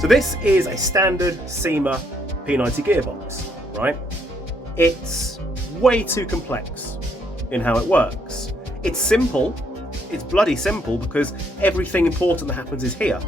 So this is a standard SEMA P90 gearbox, right? It's way too complex in how it works. It's simple, it's bloody simple, because everything important that happens is here.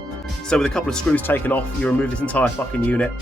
So with a couple of screws taken off, you remove this entire fucking unit,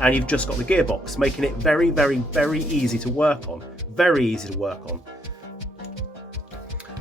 and you've just got the gearbox, making it very, very, very easy to work on. Very easy to work on.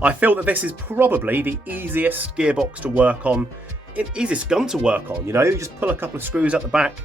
I feel that this is probably the easiest gearbox to work on, easiest gun to work on, you know? You just pull a couple of screws at the back,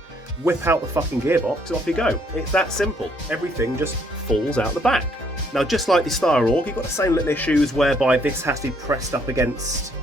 whip out the fucking gearbox, and off you go. It's that simple. Everything just falls out the back. Now, just like the Styroorg, you've got the same little issues whereby this has to be pressed up against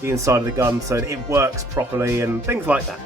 the inside of the gun so that it works properly and things like that.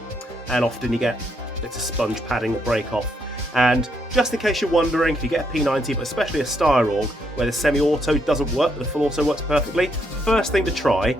And often you get bits of sponge padding that break off. And just in case you're wondering, if you get a P90, but especially a Styroorg, where the semi-auto doesn't work, but the full auto works perfectly, first thing to try,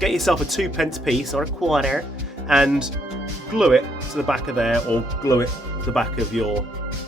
get yourself a 2p piece or a quarter and glue it to the back of there, or glue it to the back of your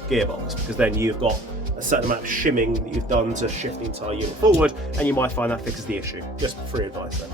gearbox, because then you've got a certain amount of shimming that you've done to shift the entire unit forward, and you might find that fixes the issue. Just free advice there.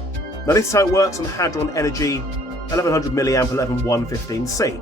Now this is how it works on the Hadron Energy 1100 mAh 11115C.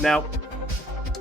Now,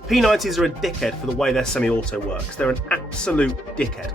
P90s are a dickhead for the way their semi-auto works. They're an absolute dickhead.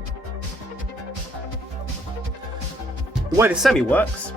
The way the semi works,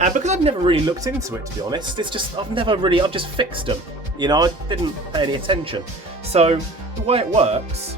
and because I've never really looked into it, to be honest, it's just, I've just fixed them. You know, I didn't pay any attention. So, the way it works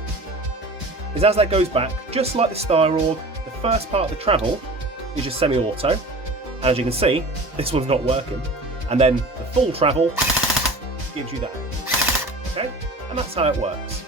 is as that goes back, just like the Styroorg, the first part of the travel is your semi-auto. And as you can see, this one's not working. And then the full travel gives you that. Okay? And that's how it works.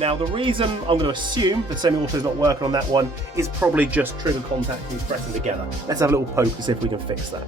Now, the reason I'm going to assume the semi-auto is not working on that one is probably just trigger contact and pressing together. Let's have a little poke to see if we can fix that.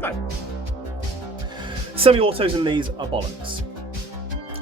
No. Semi-autos in these are bollocks.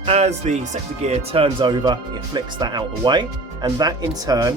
As the sector gear turns over, it flicks that out the way, and that in turn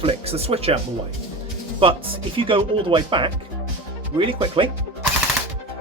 flicks the switch out the way. But if you go all the way back, really quickly,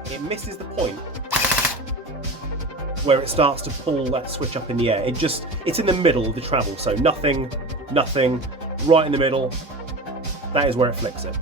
it misses the point where it starts to pull that switch up in the air. It's in the middle of the travel, so nothing, right in the middle, that is where it flicks it.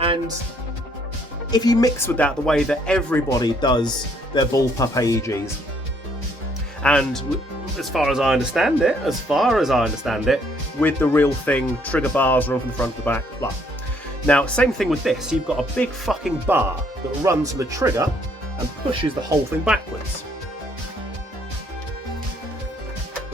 And if you mix with that the way that everybody does their bullpup AEGs, and as far as I understand it, with the real thing, trigger bars run from the front to the back, blah. Now, same thing with this. You've got a big fucking bar that runs from the trigger and pushes the whole thing backwards.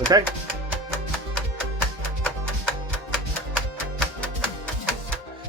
Okay?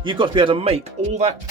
You've got to be able to make all that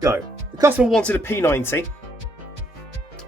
go. The customer wanted a P90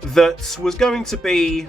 that was going to be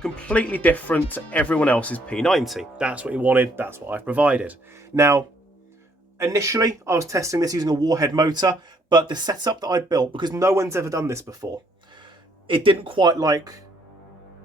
completely different to everyone else's P90. That's what he wanted, that's what I provided. Now, initially I was testing this using a Warhead motor, but the setup that I built, because no one's ever done this before, it didn't quite like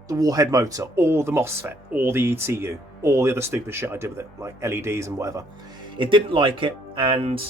the Warhead motor, or the MOSFET, or the ETU, or the other stupid shit I did with it, like LEDs and whatever. It didn't like it, and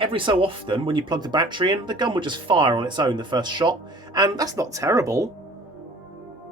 every so often, when you plug the battery in, the gun would just fire on its own the first shot, and that's not terrible,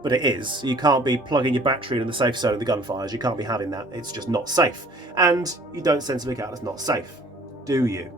but it is. You can't be plugging your battery in the safe zone and the gun fires. You can't be having that. It's just not safe. And you don't send something out that's not safe, do you?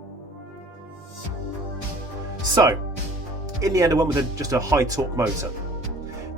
So, in the end, I went with just a high torque motor.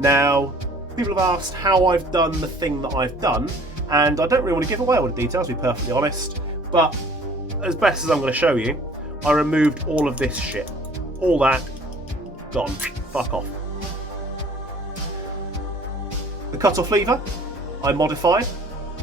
Now, people have asked how I've done the thing that I've done, and I don't really want to give away all the details, to be perfectly honest, but as best as I'm going to show you, I removed all of this shit. All that, gone. Fuck off. The cut-off lever, I modified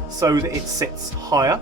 so that it sits higher,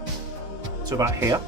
to about here.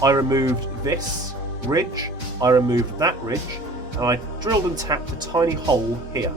I removed this ridge, I removed that ridge, and I drilled and tapped a tiny hole here.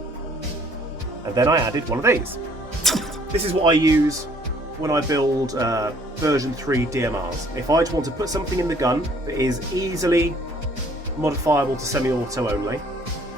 And then I added one of these. This is what I use when I build version 3 DMRs. If I just want to put something in the gun that is easily modifiable to semi-auto only,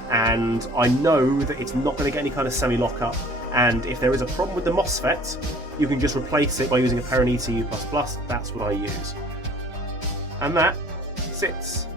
and I know that it's not going to get any kind of semi-lockup, And if there is a problem with the MOSFET, you can just replace it by using a pair of ECU++. That's what I use. And that sits,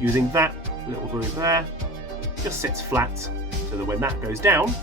using that little groove there, just sits flat, so that when that goes down,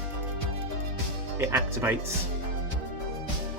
it activates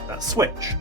that switch.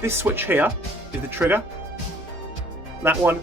This switch here is the trigger. That one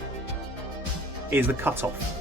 is the cutoff.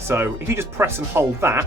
So if you just press and hold that,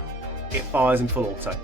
it fires in full auto.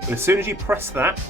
But as soon as you press that,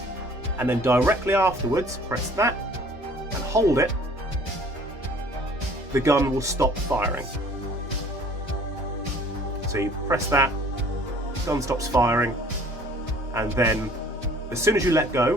and then directly afterwards press that and hold it, the gun will stop firing. So you press that, gun stops firing, and then as soon as you let go,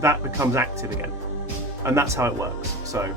that becomes active again. And that's how it works. So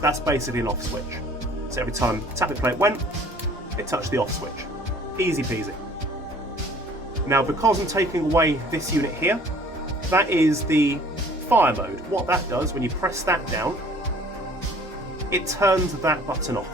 that's basically an off switch. So every time the tappet plate went, it touched the off switch. Easy peasy. Now, because I'm taking away this unit here, that is the fire mode. What that does, when you press that down, it turns that button off.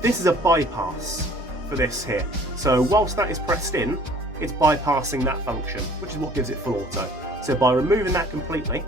This is a bypass for this here. So whilst that is pressed in, it's bypassing that function, which is what gives it full auto. So by removing that completely,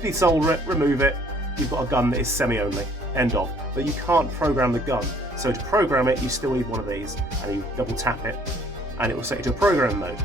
desolder it, remove it, you've got a gun that is semi-only, end of. But you can't program the gun. So to program it, you still need one of these, and you double tap it, and it will set you to a program mode.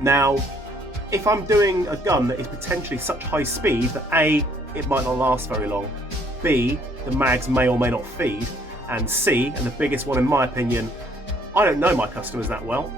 Now, if I'm doing a gun that is potentially such high speed that A, it might not last very long, B, the mags may or may not feed, and C, and the biggest one in my opinion, I don't know my customers that well.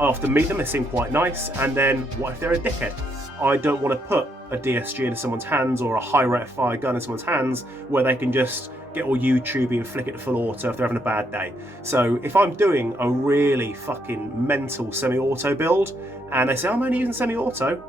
I often meet them, they seem quite nice, and then what if they're a dickhead? I don't want to put a DSG into someone's hands or a high rate of fire gun in someone's hands where they can just get all YouTubey and flick it to full auto if they're having a bad day. So if I'm doing a really fucking mental semi-auto build and they say, I'm only using semi-auto,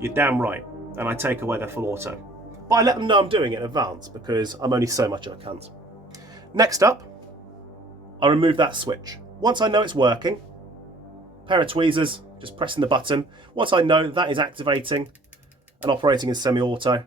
you're damn right, and I take away their full auto. But I let them know I'm doing it in advance because I'm only so much of a cunt. Next up, I remove that switch. Once I know it's working, pair of tweezers, just pressing the button. Once I know that is activating and operating as semi-auto,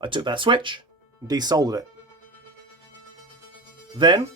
I took that switch and desoldered it. Then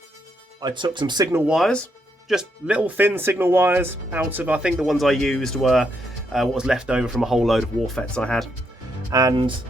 I took some signal wires, just little thin signal wires out of, I think the ones I used were what was left over from a whole load of Warfets I had. And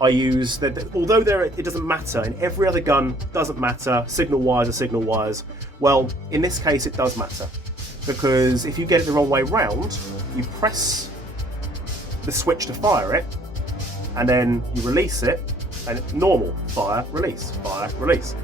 I use, although it doesn't matter, in every other gun doesn't matter, signal wires are signal wires. Well, in this case it does matter. Because if you get it the wrong way round, you press the switch to fire it, and then you release it, and it's normal, fire, release, fire, release.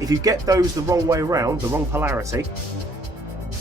If you get those the wrong way round, the wrong polarity,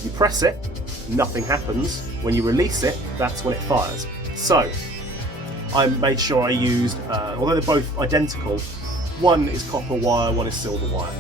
you press it, nothing happens. When you release it, that's when it fires. So, I made sure I used, although they're both identical, one is copper wire, one is silver wire.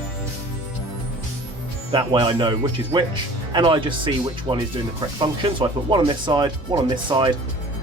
That way I know which is which, and I just see which one is doing the correct function. So I put one on this side,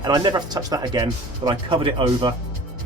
and I never have to touch that again, but I covered it over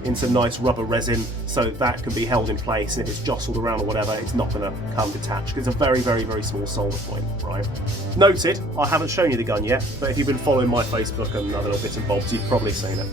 in some nice rubber resin so that can be held in place, and if it's jostled around or whatever, it's not going to come detached, because it's a very, very, very small solder point, right? Noted, I haven't shown you the gun yet, but if you've been following my Facebook and other little bits and bobs, you've probably seen it.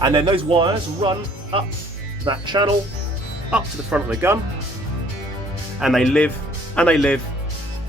And then those wires run up that channel, up to the front of the gun, and they live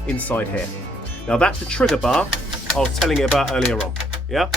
inside here. Now that's the trigger bar I was telling you about earlier on, yeah?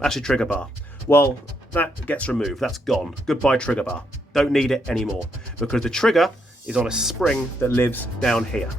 That's your trigger bar. Well, that gets removed, that's gone. Goodbye trigger bar. Don't need it anymore, because the trigger is on a spring that lives down here.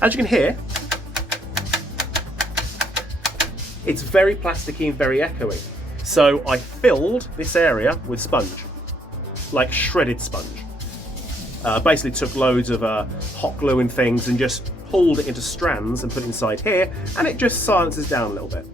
As you can hear, it's very plasticky and very echoey. So I filled this area with sponge, like shredded sponge. Basically took loads of hot glue and things and just pulled it into strands and put it inside here, and it just silences down a little bit.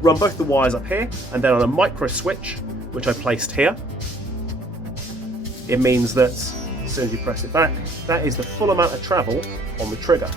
Run both the wires up here, and then on a micro switch, which I placed here, it means that as soon as you press it back, that is the full amount of travel on the trigger.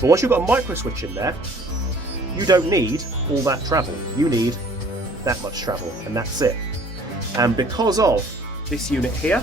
But once you've got a micro switch in there, you don't need all that travel. You need that much travel, and that's it. And because of this unit here,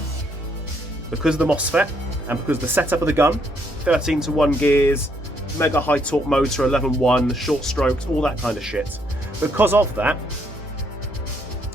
because of the MOSFET, and because of the setup of the gun, 13:1 gears, mega high torque motor, 11.1, short strokes, all that kind of shit. Because of that,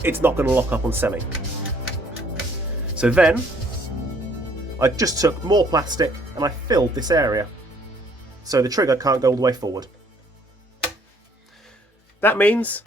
it's not going to lock up on semi. So then I just took more plastic and I filled this area so the trigger can't go all the way forward. That means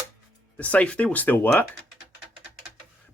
the safety will still work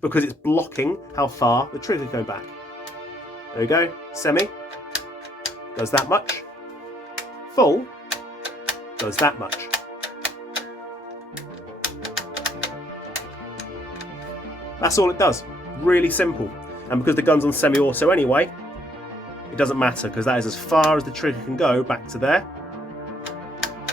because it's blocking how far the trigger can go back. There we go, semi does that much, full does that much. That's all it does, really simple. And because the gun's on semi-auto anyway, it doesn't matter because that is as far as the trigger can go back to there,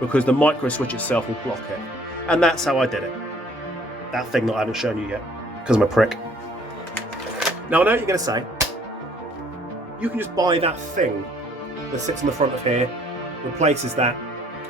because the micro switch itself will block it. And that's how I did it. That thing that I haven't shown you yet because I'm a prick. Now I know what you're going to say. You can just buy that thing that sits on the front of here, replaces that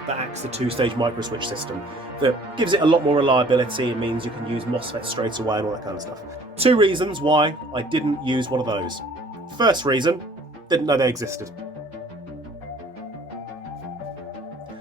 acts the two-stage micro switch system. That gives it a lot more reliability. It means you can use MOSFETs straight away and all that kind of stuff. 2 reasons why I didn't use one of those. First reason, didn't know they existed.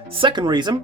Second reason,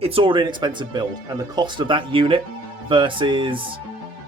it's already an expensive build, and the cost of that unit versus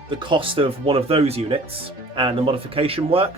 the cost of one of those units and the modification work.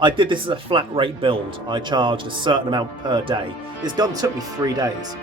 I did this as a flat rate build. I charged a certain amount per day. This gun took me 3 days,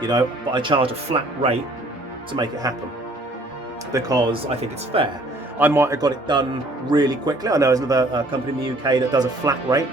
you know, but I charged a flat rate to make it happen because I think it's fair. I might have got it done really quickly. I know there's another company in the UK that does a flat rate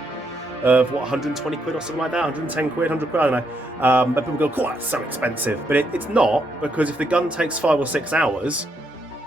of what, 120 quid or something like that, 110 quid, 100 quid, I don't know. But people go, cool, that's so expensive. But it's not, because if the gun takes 5 or 6 hours,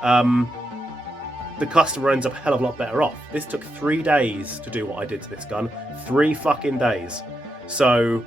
the customer ends up a hell of a lot better off. This took 3 days to do what I did to this gun. 3 fucking days. So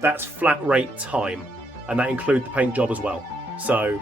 that's flat rate time, and that includes the paint job as well. So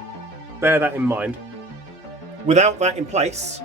bear that in mind. Without that in place,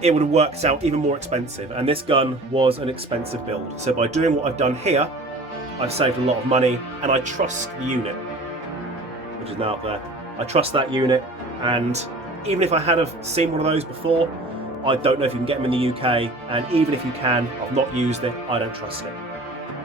it would have worked out even more expensive, and this gun was an expensive build. So by doing what I've done here, I've saved a lot of money, and I trust the unit, which is now up there. I trust that unit, and even if I had have seen one of those before, I don't know if you can get them in the UK, and even if you can, I've not used it, I don't trust it.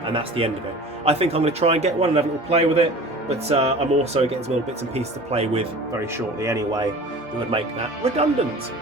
And that's the end of it. I think I'm going to try and get one and have a little play with it, but I'm also getting some little bits and pieces to play with very shortly anyway that would make that redundant.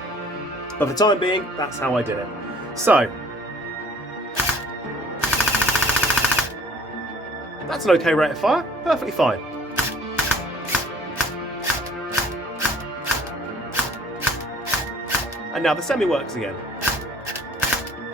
But for the time being, that's how I did it. So, that's an okay rate of fire, perfectly fine. And now the semi works again.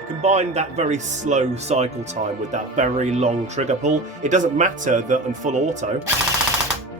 Combine that very slow cycle time with that very long trigger pull. It doesn't matter that in full auto,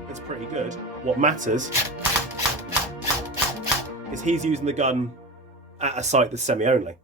it's pretty good. What matters is he's using the gun at a site that's semi only.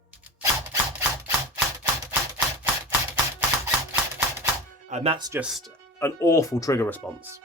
And that's just an awful trigger response.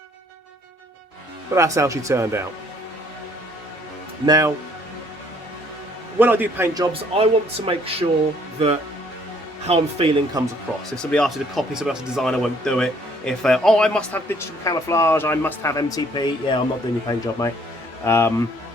But that's how she turned out. Now, when I do paint jobs, I want to make sure that how I'm feeling comes across. If somebody asks you to copy somebody else's design, I won't do it. If, oh, I must have digital camouflage, I must have MTP, yeah, I'm not doing your paint job, mate.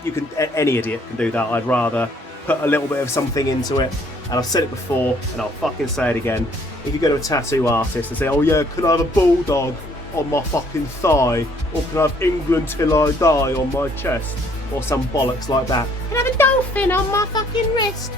You can, any idiot can do that. I'd rather put a little bit of something into it. And I've said it before, and I'll fucking say it again. If you go to a tattoo artist and say, oh yeah, can I have a bulldog on my fucking thigh? Or can I have England till I die on my chest? Or some bollocks like that. Can I have a dolphin on my fucking wrist?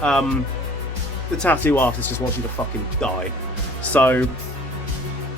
The tattoo artist just wants you to fucking die. So,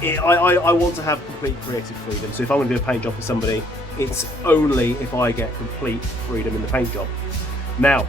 I want to have complete creative freedom. So if I'm going to do a paint job for somebody, it's only if I get complete freedom in the paint job. Now,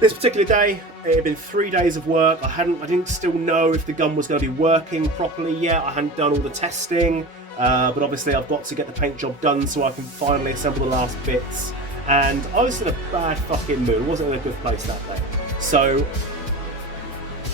this particular day, it had been 3 days of work. I didn't still know if the gun was going to be working properly yet. I hadn't done all the testing. But obviously I've got to get the paint job done so I can finally assemble the last bits. And I was in a bad fucking mood. I wasn't in a good place that day. So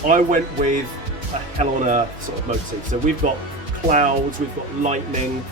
I went with a hell on earth sort of motif. So we've got clouds, we've got lightning,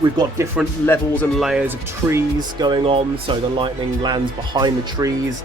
we've got different levels and layers of trees going on. So the lightning lands behind the trees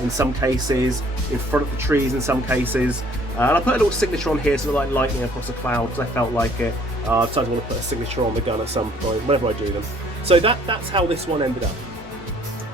in some cases, in front of the trees in some cases. And I put a little signature on here, so like lightning across a cloud, because I felt like it. I decided I want to put a signature on the gun at some point, whenever I do them. So that's how this one ended up.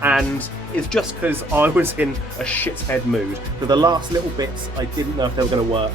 And it's just because I was in a shithead mood. For the last little bits, I didn't know if they were going to work.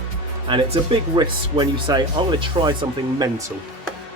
And it's a big risk when you say, I'm going to try something mental.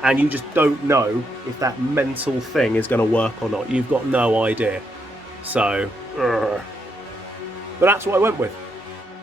and you just don't know if that mental thing is going to work or not. You've got no idea. So, but that's what I went with.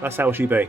That's how she be.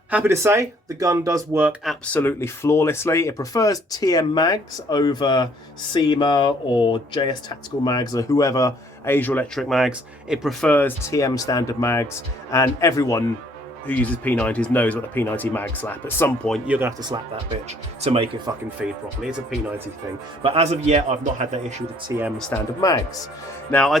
Happy to say, the gun does work absolutely flawlessly. It prefers TM mags over SEMA or JS Tactical mags or whoever, Asia Electric mags. It prefers TM standard mags, and everyone who uses P90s knows what the P90 mag slap. At some point, you're going to have to slap that bitch to make it fucking feed properly. It's a P90 thing. But as of yet, I've not had that issue with the TM standard mags. Now, I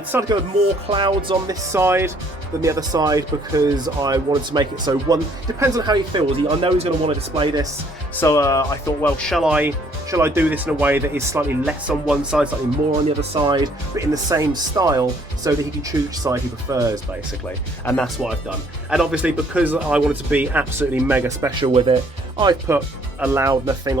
decided to go with more clouds on this side than the other side because I wanted to make it so one... Depends on how he feels. I know he's going to want to display this. So I thought, well, shall I do this in a way that is slightly less on one side, slightly more on the other side, but in the same style, so that he can choose which side he prefers, basically. And that's what I've done. And obviously, because I wanted to be absolutely mega special with it, I've put a loudner thing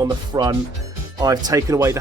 on the front. I've taken away the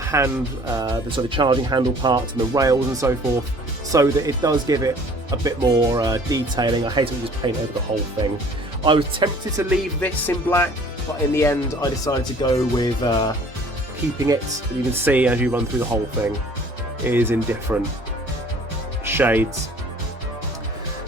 the sort of charging handle parts and the rails and so forth, so that it does give it a bit more detailing. I hate it when you just paint over the whole thing. I was tempted to leave this in black, but in the end, I decided to go with keeping it. You can see as you run through the whole thing, it is in different shades.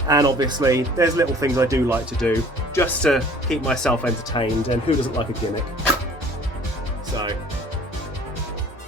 And obviously, there's little things I do like to do just to keep myself entertained, and who doesn't like a gimmick? So,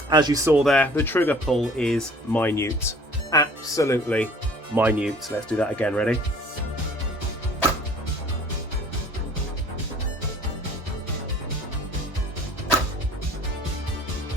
as you saw there, the trigger pull is minute. Absolutely minute. Let's do that again, ready?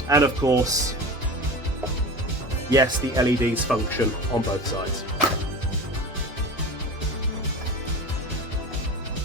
And of course, yes, the LEDs function on both sides.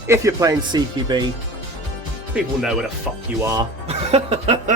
If you're playing CQB, people know where the fuck you are.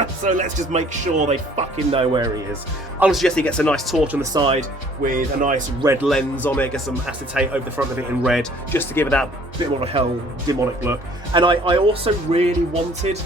So let's just make sure they fucking know where he is. I'm going to suggest he gets a nice torch on the side with a nice red lens on it, get some acetate over the front of it in red, just to give it that bit more of a hell demonic look. And I also really wanted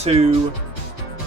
to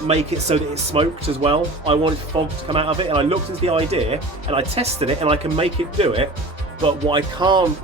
make it so that it smoked as well. I wanted fog to come out of it, and I looked into the idea and I tested it, and I can make it do it, but what I can't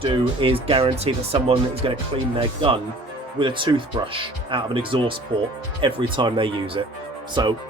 do is guarantee that someone is going to clean their gun with a toothbrush out of an exhaust port every time they use it. So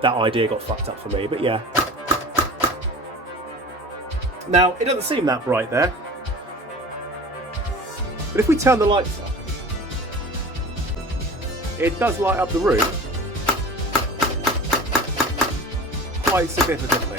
that idea got fucked up for me, but yeah. Now, it doesn't seem that bright there, but if we turn the lights up, it does light up the room quite significantly.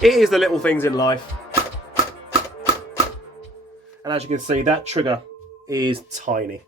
It is the little things in life. And as you can see, that trigger is tiny.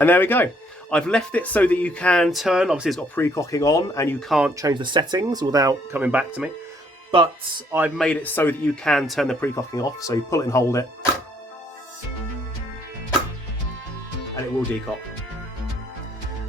And there we go. I've left it so that you can turn, obviously it's got pre-cocking on and you can't change the settings without coming back to me. But I've made it so that you can turn the pre-cocking off, so you pull it and hold it. And it will decock.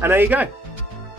And there you go.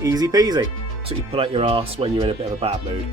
Easy peasy. That's what you pull out your arse when you're in a bit of a bad mood.